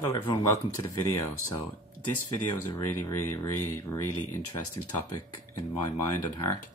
Hello everyone, welcome to the video. So this video is a really interesting topic in my mind and heart,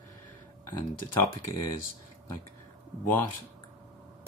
and the topic is like, what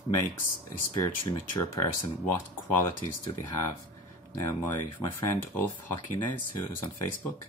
makes a spiritually mature person? What qualities do they have? Now my friend Ulf Hawkines, who is on Facebook,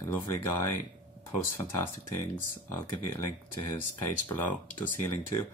a lovely guy, posts fantastic things. I'll give you a link to his page below, does healing too.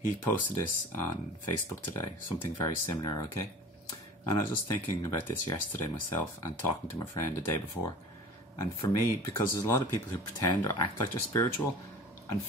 He posted this on Facebook today, something very similar, okay? And I was just thinking about this yesterday myself and talking to my friend the day before. And for me, because there's a lot of people who pretend or act like they're spiritual and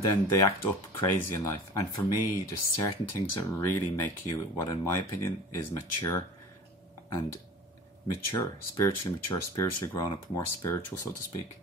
then they act up crazy in life. And for me, there's certain things that really make you what in my opinion is mature, spiritually grown up, more spiritual, so to speak.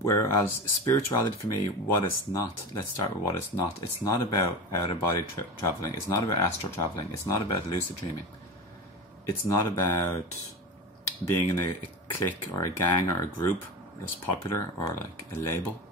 Whereas spirituality for me, what is not, let's start with what is not. It's not about out-of-body traveling. It's not about astral traveling. It's not about lucid dreaming. It's not about being in a clique or a gang or a group that's popular or like a label.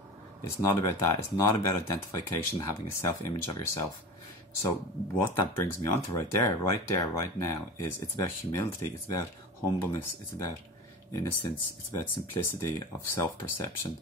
It's not about that. It's not about identification, having a self-image of yourself. So what that brings me on to right now, is it's about humility. It's about humbleness. It's about innocence. It's about simplicity of self-perception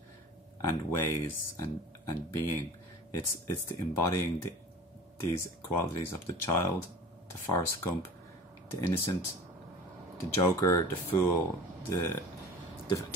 and ways and being. It's the embodying these qualities of the child, the Forrest Gump, the innocent, the joker, the fool, the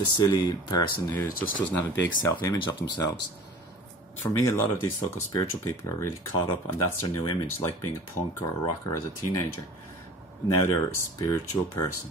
silly person who just doesn't have a big self-image of themselves. For me, a lot of these so-called spiritual people are really caught up, and that's their new image, like being a punk or a rocker as a teenager. Now they're a spiritual person.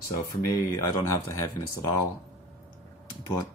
So for me, I don't have the heaviness at all, but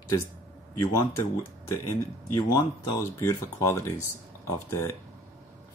you want those beautiful qualities of the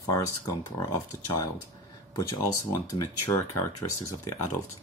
Forrest Gump or of the child, but you also want the mature characteristics of the adult,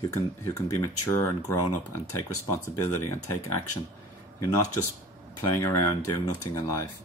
who can be mature and grown up and take responsibility and take action. You're not just playing around doing nothing in life.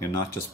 You're not just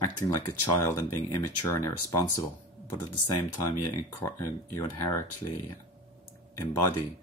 acting like a child and being immature and irresponsible. But at the same time, you inherently embody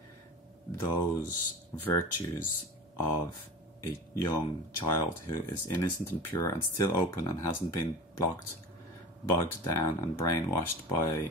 those virtues of a young child who is innocent and pure and still open and hasn't been bogged down and brainwashed by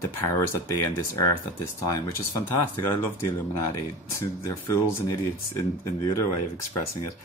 the powers that be in this earth at this time, which is fantastic. I love the Illuminati. They're fools and idiots in the other way of expressing it.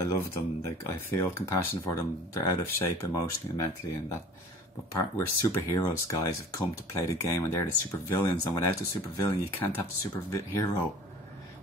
I love them. Like, I feel compassion for them. They're out of shape emotionally and mentally, and that. But we're superheroes, guys, have come to play the game, and they're the supervillains. And without the supervillain, you can't have the superhero.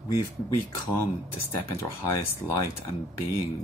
We come to step into our highest light and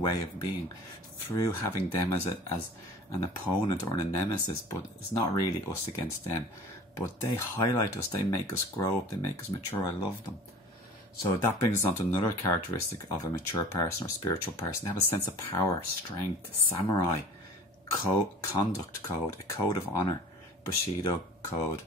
way of being, through having them as an opponent or a nemesis. But it's not really us against them. But they highlight us. They make us grow up. They make us mature. I love them. So that brings us on to another characteristic of a mature person or spiritual person. They have a sense of power, strength, samurai. Conduct code, a code of honor, Bushido code.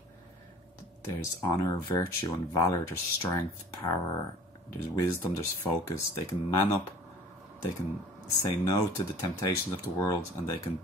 There's honor, virtue, and valor. There's strength, power, there's wisdom, there's focus. They can man up, they can say no to the temptations of the world, and they can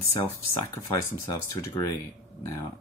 self-sacrifice themselves to a degree. Now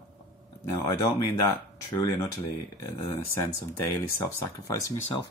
I don't mean that truly and utterly in a sense of daily self-sacrificing yourself,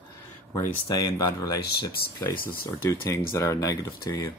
where you stay in bad relationships, places, or do things that are negative to you.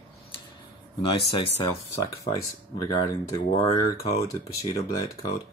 When I say self-sacrifice regarding the warrior code, the Bushido blade code,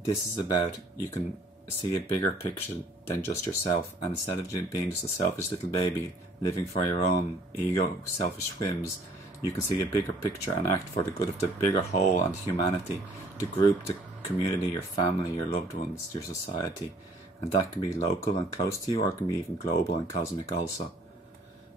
this is about you can see a bigger picture than just yourself, and instead of being just a selfish little baby living for your own ego, selfish whims, you can see a bigger picture and act for the good of the bigger whole and humanity, the group, the community, your family, your loved ones, your society. And that can be local and close to you, or it can be even global and cosmic also.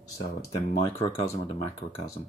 So the microcosm or the macrocosm.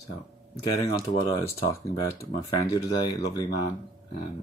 So, getting on to what I was talking about, my friend the other day, a lovely man,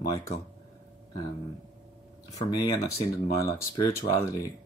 Michael. For me, and I've seen it in my life, spirituality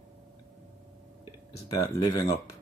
is about living up.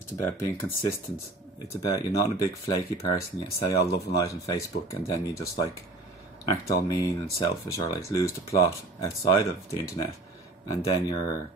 It's about being consistent. It's about, you're not a big flaky person. You say all love and light on Facebook, and then you just like act all mean and selfish, or like lose the plot outside of the internet, and then you're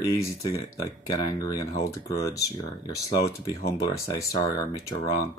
easy to get angry and hold a grudge. You're slow to be humble or say sorry or admit you're wrong.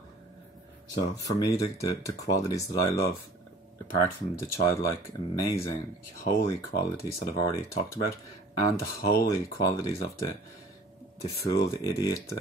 So for me, the qualities that I love, apart from the childlike, amazing, holy qualities that I've already talked about, and the holy qualities of the fool, the idiot,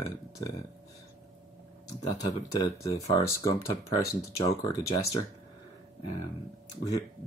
that type of the Forrest Gump type of person, the joker, the jester.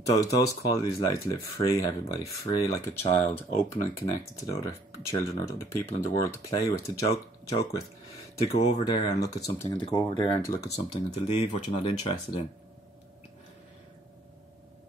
Those qualities allow you to live free, everybody, free like a child, open and connected to the other children or the other people in the world, to play with, to joke with, to go over there and look at something, and to go over there and to look at something, and to leave what you're not interested in,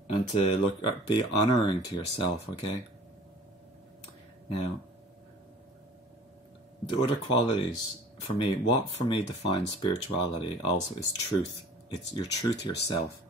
and to be honouring to yourself. Okay. Now, the other qualities for me, what for me defines spirituality also is truth. It's your truth to yourself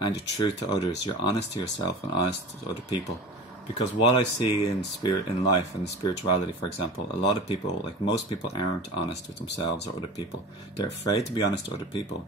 and your truth to others. You're honest to yourself and honest to other people. Because what I see in life and spirituality, for example, a lot of people, like most people, aren't honest with themselves or other people. They're afraid to be honest to other people,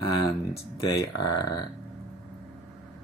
and they're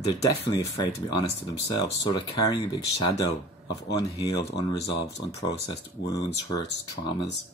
definitely afraid to be honest to themselves. So they're carrying a big shadow of unhealed, unresolved, unprocessed wounds, hurts, traumas,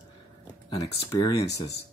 and experiences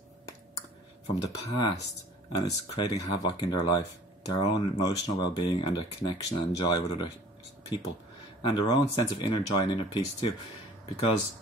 from the past, and it's creating havoc in their life, their own emotional well-being, and their connection and joy with other people, and their own sense of inner joy and inner peace too. Because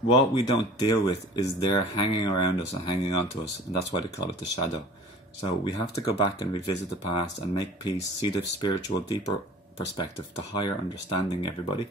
what we don't deal with is there hanging around us and hanging on to us, and that's why they call it the shadow. So we have to go back and revisit the past and make peace, see the spiritual, deeper perspective, the higher understanding, everybody.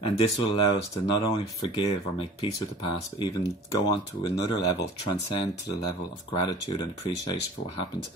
And this will allow us to not only forgive or make peace with the past, but even go on to another level, transcend to the level of gratitude and appreciation for what happened.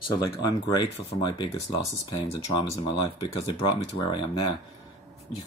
So like, I'm grateful for my biggest losses, pains and traumas in my life, because they brought me to where I am now.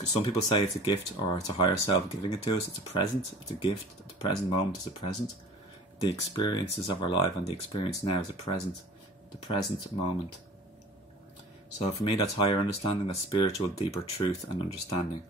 Some people say it's a gift, or it's a higher self giving it to us. It's a present, it's a gift. The present moment is a present. The experiences of our life and the experience now is a present, the present moment. So for me, that's higher understanding, that's spiritual, deeper truth and understanding.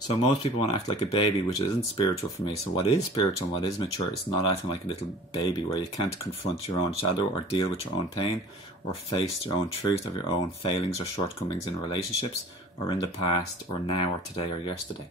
So most people want to act like a baby, which isn't spiritual for me. So what is spiritual and what is mature is not acting like a little baby where you can't confront your own shadow or deal with your own pain or face your own truth of your own failings or shortcomings in relationships or in the past or now or today or yesterday.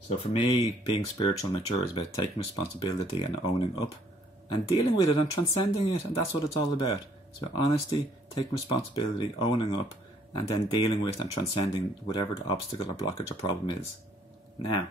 So for me, being spiritual and mature is about taking responsibility and owning up and dealing with it and transcending it. And that's what it's all about. It's about honesty, taking responsibility, owning up, and then dealing with and transcending whatever the obstacle or blockage or problem is. Now,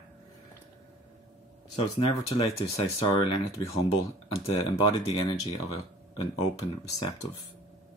so it's never too late to say sorry, learn how to be humble, and to embody the energy of an open, receptive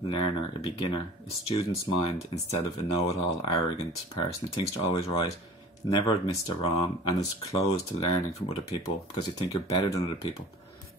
learner, a beginner, a student's mind, instead of a know-it-all, arrogant person who thinks they're always right, never admits they're wrong, and is closed to learning from other people because you think you're better than other people.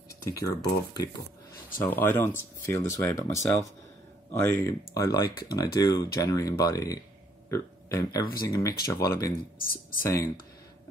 You think you're above people. So I don't feel this way about myself. I like, and I do generally embody everything, a mixture of what I've been saying,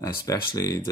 especially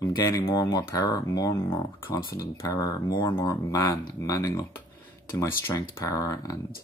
I'm gaining more and more power, more and more confident power, more and more manning up to my strength, power, and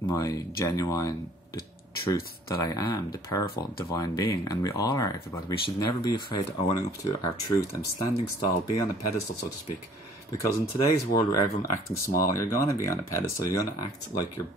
my genuine, the truth that I am, the powerful divine being. And we all are, everybody. We should never be afraid of owning up to our truth and standing tall, be on a pedestal, so to speak. Because in today's world where everyone's acting small, you're going to be on a pedestal. You're going to act like you're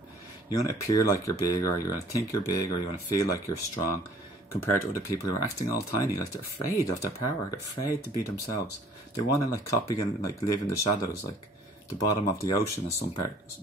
going to appear like you're big, or you're going to think you're big, or you're going to feel like you're strong, compared to other people who are acting all tiny. Like, they're afraid of their power. They're afraid to be themselves. They want to like copy and like live in the shadows, like the bottom of the ocean, as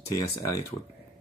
T.S. Eliot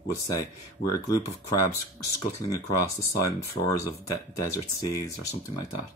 would say. We're a group of crabs scuttling across the silent floors of desert seas, or something like that.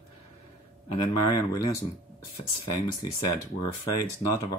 And then Marianne Williamson famously said, we're afraid not of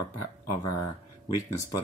our weakness, but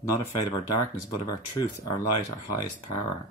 not afraid of our darkness, but of our truth, our light, our highest power.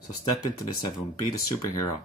So step into this, everyone. Be the superhero.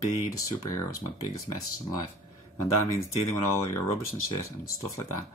Be the superhero is my biggest message in life. And that means dealing with all of your rubbish and shit and stuff like that.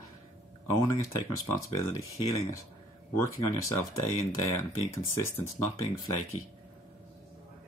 Owning it, taking responsibility, healing it, working on yourself day in, day out, and being consistent, not being flaky,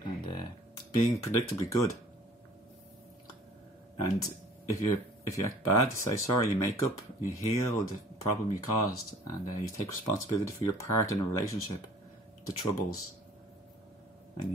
and being predictably good. And if you act bad, you say sorry, you make up, you heal the problem you caused, and you take responsibility for your part in a relationship, the troubles, and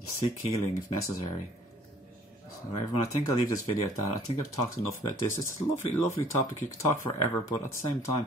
you seek healing if necessary. So everyone, I think I'll leave this video at that. I think I've talked enough about this. It's a lovely, lovely topic. You could talk forever, but at the same time,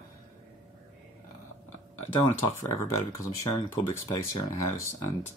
I don't want to talk forever about it because I'm sharing a public space here in a house, and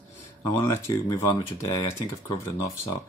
I want to let you move on with your day. I think I've covered enough. So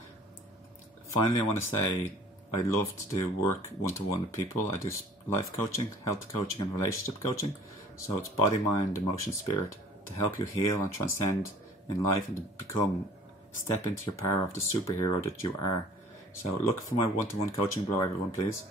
finally, I want to say I love to do work one-to-one with people. I do life coaching, health coaching, and relationship coaching. So it's body, mind, emotion, spirit, to help you heal and transcend in life and to become step into your power of the superhero that you are. So look for my one-to-one coaching below, everyone, please.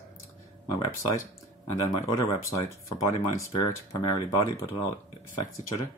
My website. And then my other website for body, mind, spirit, primarily body, but it all affects each other,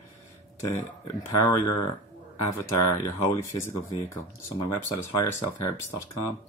to empower your avatar, your holy physical vehicle. So my website is higherselfherbs.com,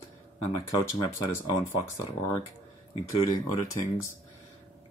and my coaching website is owenfox.org, including other things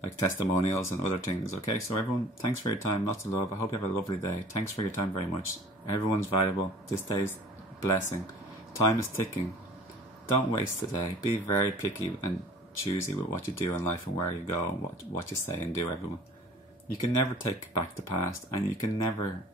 like testimonials and other things. Okay, so everyone, thanks for your time. Lots of love. I hope you have a lovely day. Thanks for your time very much. Everyone's valuable. This day's blessing. Time is ticking. Don't waste today. Be very picky and choosy with what you do in life and where you go and what you say and do, everyone. You can never take back the past, and you can never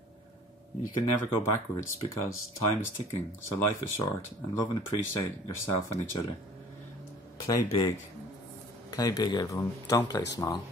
go backwards, because time is ticking. So life is short, and love and appreciate yourself and each other. Play big, everyone. Don't play small.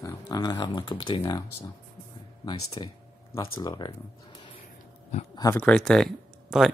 So I'm gonna have my cup of tea now. So nice tea. Lots of love, everyone. Have a great day. Bye.